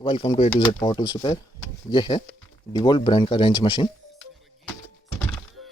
Welcome to A to Z power tools repair. ये है DeWalt brand का wrench machine.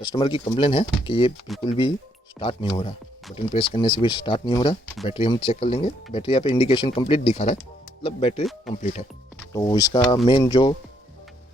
Customer की complain है कि ये बिल्कुल भी स्टार्ट नहीं हो रहा, बटन प्रेस करने से भी स्टार्ट नहीं हो रहा। बैटरी हम चेक कर लेंगे, बैटरी यहाँ पे इंडिकेशन कंप्लीट दिखा रहा है, मतलब बैटरी कंप्लीट है। तो इसका मेन जो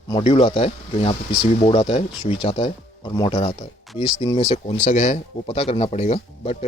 मॉड्यूल आता है, जो यहाँ पे PCB बोर्ड आता है, स्विच आता है और मोटर आता है, 20 दिन में से कौन सा गया है वो पता करना पड़ेगा। बट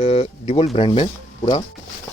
DeWalt ब्रांड में पूरा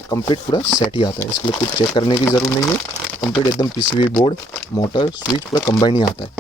कंप्लीट पूरा सेट ही आता है, इसके लिए कुछ चेक करने की ज़रूरत नहीं है। कंप्लीट एकदम PCB बोर्ड, मोटर, स्विच पूरा कंबाइन ही आता है।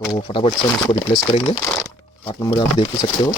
तो फटाफट से हम इसको रिप्लेस करेंगे। पार्ट नंबर आप देख ही सकते हो,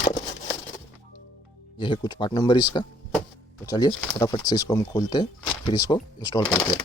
यह है कुछ पार्ट नंबर इसका। तो चलिए फटाफट से इसको हम खोलते हैं, फिर इसको इंस्टॉल करते हैं।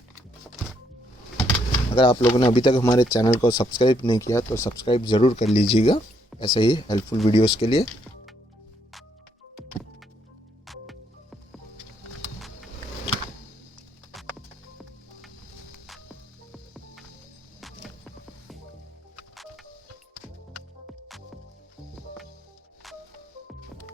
अगर आप लोगों ने अभी तक हमारे चैनल को सब्सक्राइब नहीं किया तो सब्सक्राइब ज़रूर कर लीजिएगा, ऐसे ही हेल्पफुल वीडियोस के लिए।